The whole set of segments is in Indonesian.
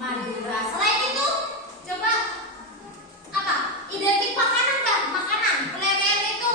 Madura. Selain itu, coba apa? Identik makanan nggak? Makanan. Pelerian itu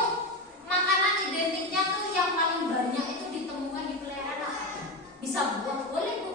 makanan identiknya tuh yang paling banyak itu ditemukan di pelerian apa? Bisa buah, boleh Bu.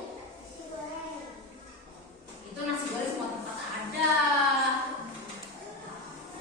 Itu nasi goreng semua tempat ada.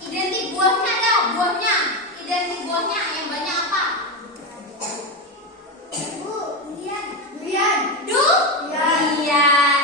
Identik buahnya ada, buahnya. Identik buahnya yang banyak apa? Durian. Durian.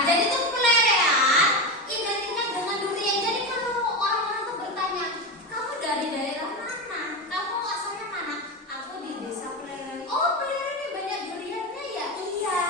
Jadi itu pelerian identiknya dengan durian. Jadi kalau orang-orang tuh bertanya, kamu dari daerah mana? Kamu asalnya mana? Aku di desa Pelerian. Oh, Pelerian ini banyak duriannya ya? Iya.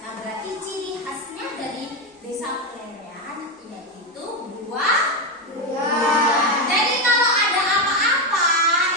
Nah, berarti ciri khasnya dari desa Pelerian yaitu buah durian. Jadi kalau ada apa-apa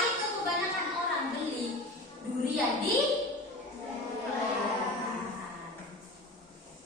itu kebanyakan orang beli durian di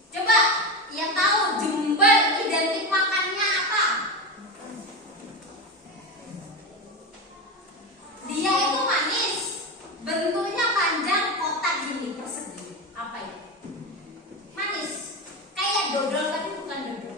coba yang tahu Jember identik makannya apa? Dia itu manis, bentuknya panjang, kotak gini, persegi. Apa itu? Manis, kayak dodol tapi bukan dodol.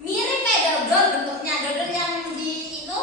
Mirip kayak dodol bentuknya, dodol yang di itu,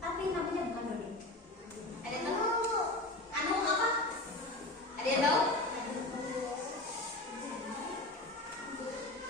tapi namanya bukan dodol. Ada yang tahu? Anu apa? Ada yang tahu?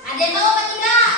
Ada yang tahu apa tidak?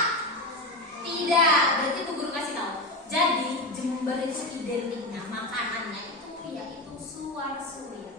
Tidak. Berarti Bu Guru kasih tahu. Jadi Jember itu identiknya makanannya itu yaitu suar-suir.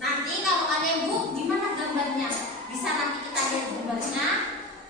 Nanti kalau kalian Bu, gimana gambarnya? Bisa nanti kita lihat gambarnya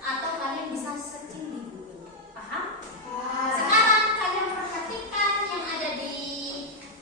atau kalian bisa searching di Google. Paham? Sekarang kalian perhatikan yang ada di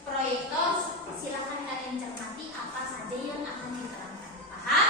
proyektor. Silakan kalian cermati apa saja yang akan diterangkan. Paham?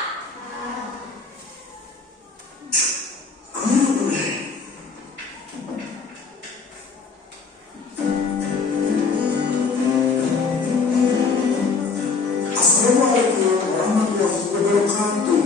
Assalamualaikum warahmatullahi wabarakatuh.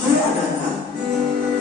Hai anak-anak,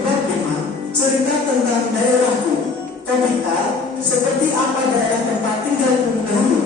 bagaimana cerita tentang daerahku? Kata seperti apa daerah tempat tinggalmu dahulu?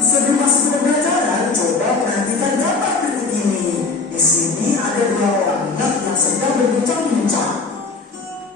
Sebelum masuk ke pembelajaran, coba perhatikan gambar berikut ini. Di sini ada dua orang anak yang sedang berbincang-bincang.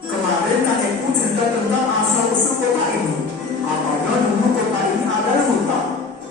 Kemarin kakekku cerita tentang asal-usul kota ini. Awalnya dulu kota ini adalah hutan,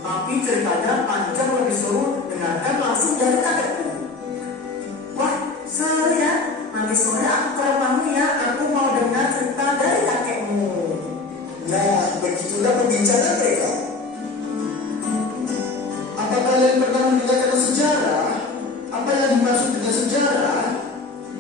tapi ceritanya panjang lebih seru dengarkan langsung dari kakekku. Wah, seru ya. Nanti sore aku ke rumahmu ya. Aku mau dengar cerita dari kakekmu. Nah, begitulah perbincangan mereka. Apa kalian pernah mendengar kata sejarah? Apa yang dimaksud dengan sejarah?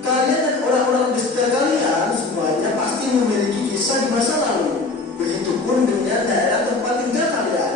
Kalian dan orang-orang di sekitar kalian semuanya pasti memiliki kisah di masa lalu. Begitupun dengan daerah tempat tinggal kalian.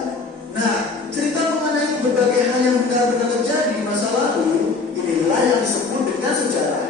Nah, cerita mengenai berbagai hal yang benar-benar terjadi di masa lalu, inilah yang disebut dengan sejarah.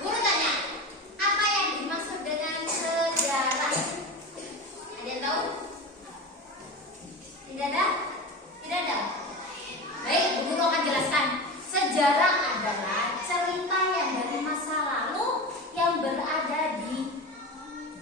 Guru tanya, apa yang dimaksud dengan sejarah? Ada yang tahu? Tidak ada? Tidak ada? Baik, Bu Guru akan jelaskan. Sejarah adalah cerita yang dari masa lalu yang berada di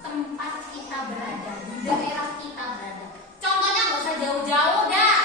tempat kita berada, di daerah kita berada. Contohnya nggak usah jauh-jauh dah.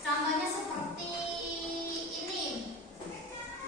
Contohnya seperti ini,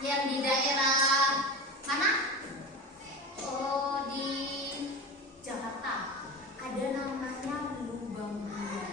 yang di daerah mana? Oh, di Jakarta. Ada namanya Lubang Buaya.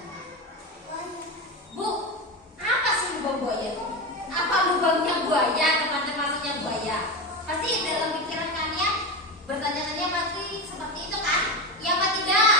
Bu, apa sih lubang buaya itu? Apa lubangnya buaya, tempatnya masuknya buaya? Pasti dalam pikiran kalian bertanya-tanya pasti seperti itu kan? Iya apa tidak?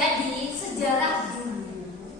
Jadi sejarah dulu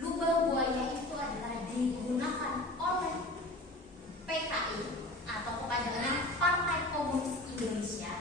lubang buaya itu adalah digunakan oleh PKI atau kepanjangan Partai Komunis Indonesia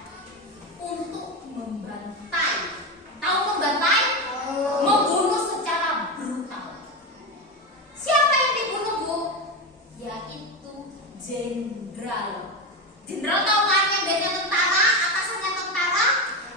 untuk membantai. Tahu membantai? Membunuh secara brutal. Siapa yang dibunuh, Bu? Yaitu jenderal. Jenderal tahu kan yang biasanya tentara, atasannya tentara?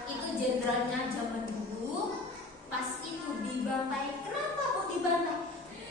Itu jenderalnya zaman dulu. Pas itu dibantai. Kenapa Bu dibantai?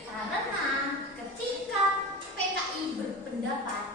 Karena ketika PKI berpendapat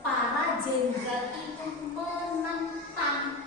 para jenderal itu menentang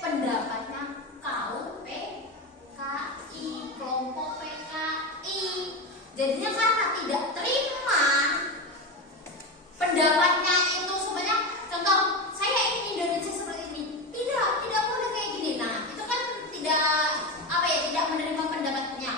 pendapatnya kaum PKI. Jadinya karena tidak terima pendapatnya itu sebenarnya, contoh saya ingin Indonesia seperti ini, tidak boleh kayak gini. Nah itu kan tidak apa ya, tidak menerima pendapatnya.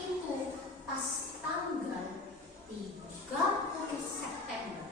Itu pas tanggal 30 September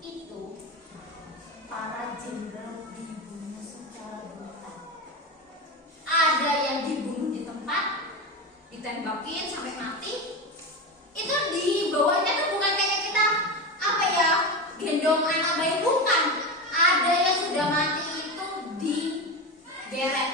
itu para jenderal dibunuh secara brutal. Ada yang dibunuh di tempat, ditembakin sampai mati. Itu dibawanya tuh bukan kayak kita apa ya, gendong anak bayi, bukan. Ada yang sudah mati itu digeret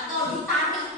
atau ditarik.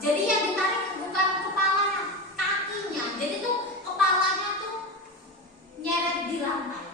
Jadi yang ditarik bukan kepalanya, kakinya. Jadi tuh kepalanya tuh nyeret di lantai.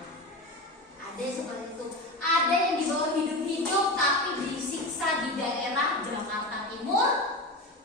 Ada seperti itu. Ada yang dibawa hidup-hidup tapi disiksa di daerah Jakarta Timur,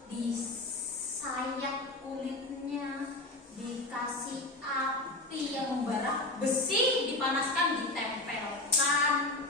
disayat kulitnya, dikasih api yang membara, besi dipanaskan, ditempelkan.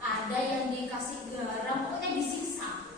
Ada yang dikasih garam, pokoknya disiksa.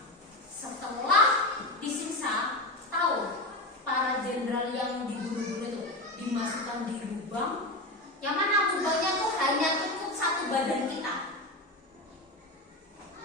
Setelah disiksa, tahu para jenderal yang dibunuh-bunuh itu dimasukkan di lubang, yang mana lubangnya tuh hanya cukup satu badan kita.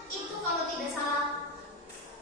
Itu kalau tidak salah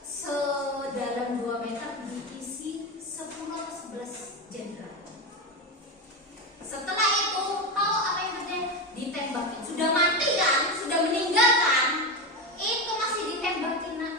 sedalam 2 meter, diisi 10 atau 11 jenderal. Setelah itu tahu apa yang terjadi? Ditembakin. Sudah mati kan? Sudah meninggal kan? Itu masih ditembakin, nak.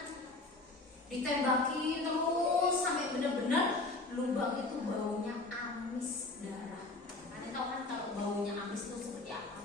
Ditembakin terus sampai benar-benar lubang itu baunya amis darah. Kalian tahu kan kalau baunya amis itu seperti apa?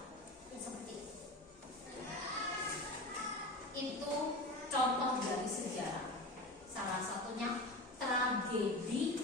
Ya, seperti itu. Itu contoh dari sejarah. Salah satunya tragedi.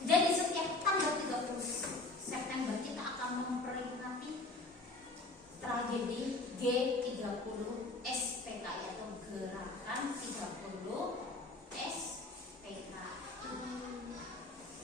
Jadi setiap tanggal 30 September kita akan memperingati tragedi G30 SPKI atau Gerakan 30 SPKI.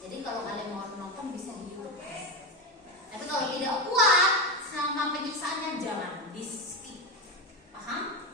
Jadi kalau kalian mau nonton bisa di YouTube. Tapi kalau tidak kuat sama penyiksaannya, jangan di skip. Paham?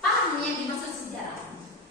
Paham yang dimaksud sejarah?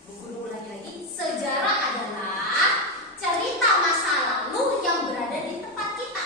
Buku dulu lagi. Sejarah adalah cerita masa lalu yang berada di tempat kita.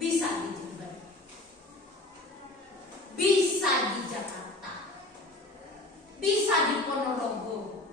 Bisa di Jember, bisa di Jakarta, bisa di Ponorogo,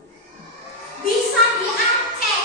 bisa di Aceh.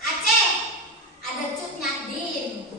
Aceh ada Cut Nyadin,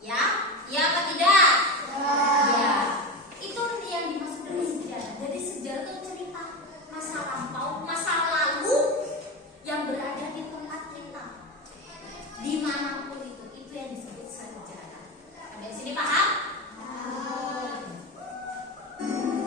ya, ya apa tidak? Ya, itu yang dimaksud dari sejarah. Jadi sejarah itu cerita masa lampau, masa lalu yang berada di tempat kita, dimanapun itu yang disebut sejarah. Sampai sini paham?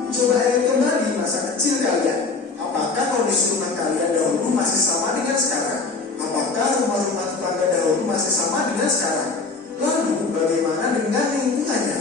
Coba ingat kembali masa kecil kalian. Apakah kondisi rumah kalian dahulu masih sama dengan sekarang? Apakah rumah-rumah tetangga dahulu masih sama dengan sekarang? Lalu bagaimana dengan lingkungannya?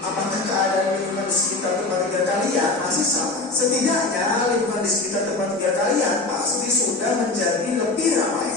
Apakah keadaan lingkungan di sekitar tempat tinggal kalian masih sama? Setidaknya lingkungan di sekitar tempat tinggal kalian pasti sudah menjadi lebih ramai.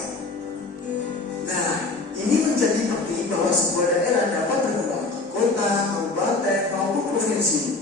Nah, ini menjadi bukti bahwa sebuah daerah dapat berkembang ke kota, kabupaten, maupun provinsi.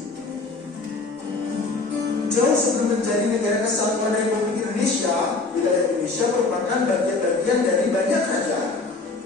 Jauh sebelum menjadi negara kesatuan Republik Indonesia, wilayah Indonesia merupakan bagian-bagian dari banyak kerajaan.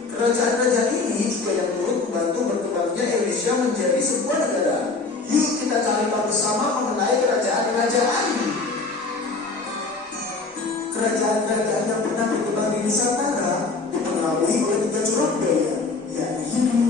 Kerajaan-kerajaan ini juga yang turut membantu berkembangnya Indonesia menjadi sebuah negara. Yuk kita cari tahu bersama mengenai kerajaan-kerajaan ini. Kerajaan-kerajaan yang pernah berkembang di Nusantara dipengaruhi oleh 3 corak budaya, yakni Hindu,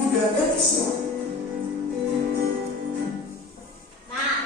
Buddha, dan Islam. Nah,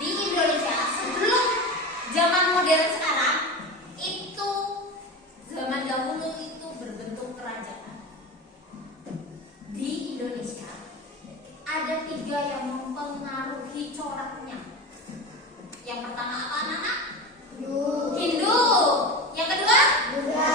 di Indonesia sebelum zaman modern sekarang, itu zaman dahulu itu berbentuk kerajaan. Di Indonesia ada 3 yang mempengaruhi coraknya. Yang pertama apa, anak-anak? Hindu. Yang kedua? Buddha.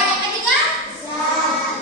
Yang ketiga? Islam.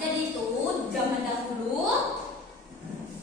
Jadi itu zaman dahulu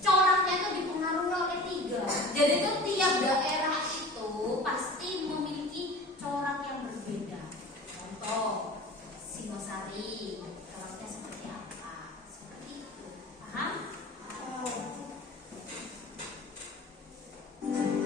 coraknya itu dipengaruhi oleh 3. Jadi itu tiap daerah itu pasti memiliki corak yang berbeda. Contoh Singosari, coraknya seperti apa? Seperti itu. Paham?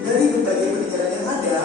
Dari berbagai peninggalan yang ada,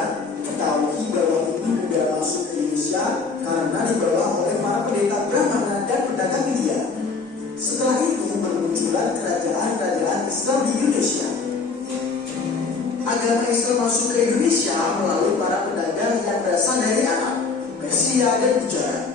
ada hujan.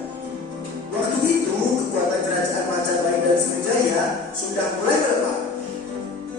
Waktu itu kekuatan kerajaan Majapahit dan Sriwijaya sudah mulai melemah.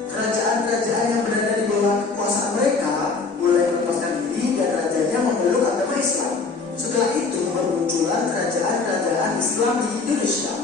Kerajaan-kerajaan yang berada di bawah kekuasaan mereka mulai melepaskan diri dan rajanya memeluk agama Islam. Setelah itu bermunculan kerajaan-kerajaan Islam di Indonesia.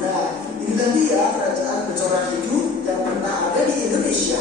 Nah, inilah dia kerajaan bercorak hidup yang pernah ada di Indonesia.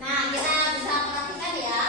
Nah, kita bisa perhatikan ya.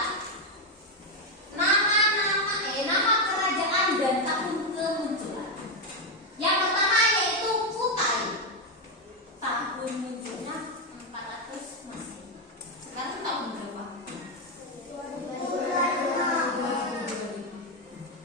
Nama kerajaan dan tahun kemunculan. Yang pertama yaitu Kutai. Tahun munculnya 400 Masehi. Sekarang tahun berapa?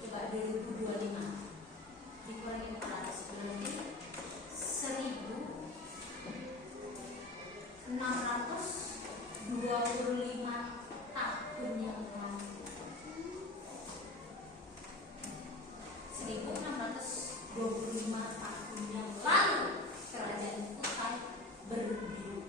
Coba 2025. Dikurangi 400 berarti 1625 tahun yang lalu. 1625 tahun yang lalu kerajaan Kutai berdiri.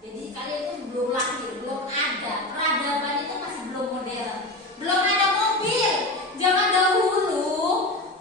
Jadi kalian itu belum lahir, belum ada. Peradaban itu masih belum modern, belum ada mobil. Zaman dahulu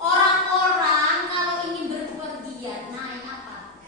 orang-orang kalau ingin berpergian naik apa?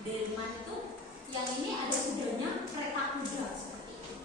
Delman itu yang ini ada kudanya, kereta kuda seperti itu.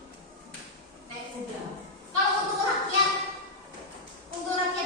Naik kuda. Kalau untuk rakyat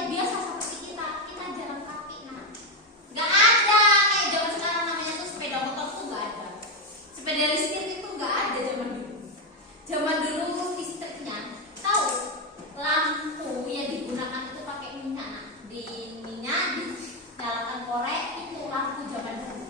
biasa seperti kita jalan kaki, nah, nggak ada kayak zaman sekarang namanya tuh sepeda motor tuh nggak ada. Sepeda listrik itu nggak ada zaman dulu. Zaman dulu listriknya, tahu lampu yang digunakan itu pakai minyak. Nah, di minyak dinyalakan korek itu lampu zaman dulu.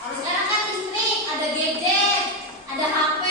Kalau sekarang kan listrik, ada gadget, ada HP,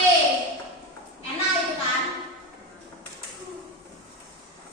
enak itu kan.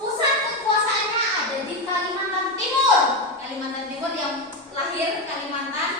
Pusat kekuasaannya ada di Kalimantan Timur. Kalimantan Timur yang lahir Kalimantan.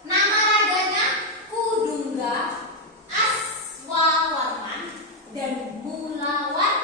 Nama rajanya Kudungga, Aswawarman, dan Mulawan.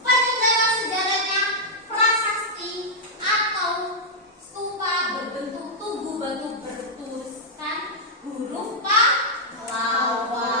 Peninggalan sejarahnya prasasti atau stupa berbentuk tugu batu bertuliskan huruf Pahlawa.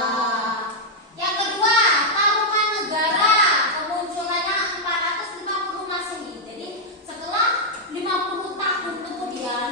Yang kedua, Tarumanegara, kemunculannya 450 Masehi. Jadi setelah 50 tahun kemudian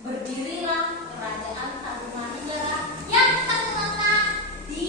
berdirilah kerajaan Tarumanegara yang terletak di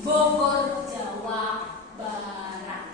Bogor, Jawa Barat.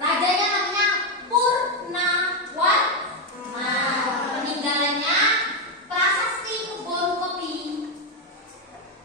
Rajanya namanya Purnawarman. Peninggalannya prasasti Kebon Kopi,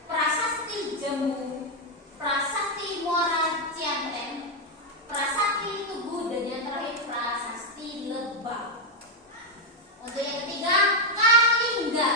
prasasti Jemu, prasasti Muara Cianten, prasasti Tugu, dan yang terakhir prasasti Lebak. Untuk yang ketiga, Kalingga.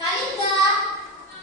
Kalingga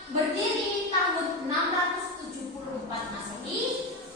berdiri tahun 674 Masehi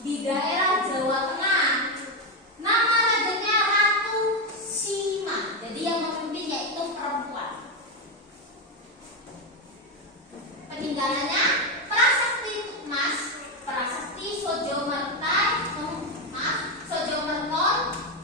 di daerah Jawa Tengah. Nama rajanya Ratu Sima. Jadi yang memimpinnya itu perempuan. Peninggalannya prasasti Tukmas, prasasti Sojomerton,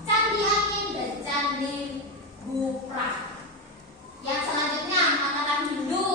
Candi Angin, dan Candi Guprak. Yang selanjutnya Mataram Hindu,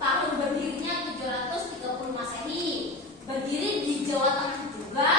tahun berdirinya 730 Masehi, berdiri di Jawa Tengah juga.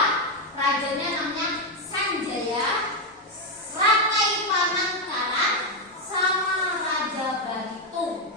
Rajanya namanya Sanjaya, Rakai Panangkaran, sama Raja Balitung.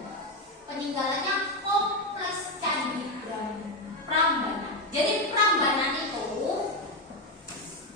Peninggalannya kompleks Candi Prambanan. Jadi Prambanan itu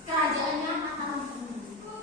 kerajaannya Mataram Hindu.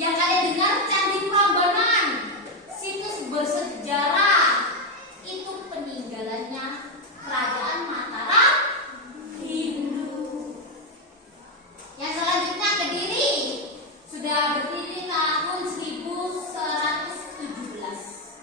Yang kalian dengar Candi Prambanan, situs bersejarah, itu peninggalannya kerajaan Mataram Hindu. Yang selanjutnya Kediri, sudah berdiri tahun 1117.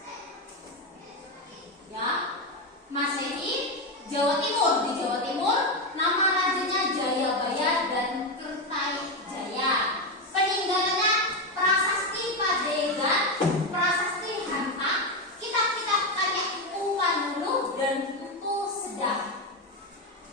Ya, Masehi. Jawa Timur, di Jawa Timur nama rajanya Jayabaya dan Kertajaya. Peninggalannya prasasti Padegat, prasasti Hanta, kitab-kitab karya Empu Panuluh dan Empu Sedap.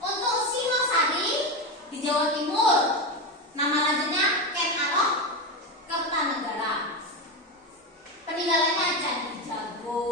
Untuk Singosari di Jawa Timur, nama rajanya Ken Arok, Kertanegara. Peninggalannya Candi Jago,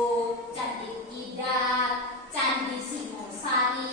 Candi Tidar, Candi Singosari,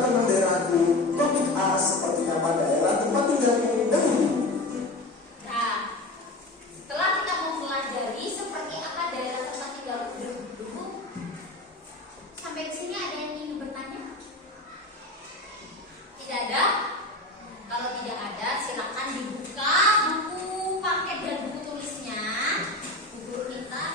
tentang daerahku, topik A seperti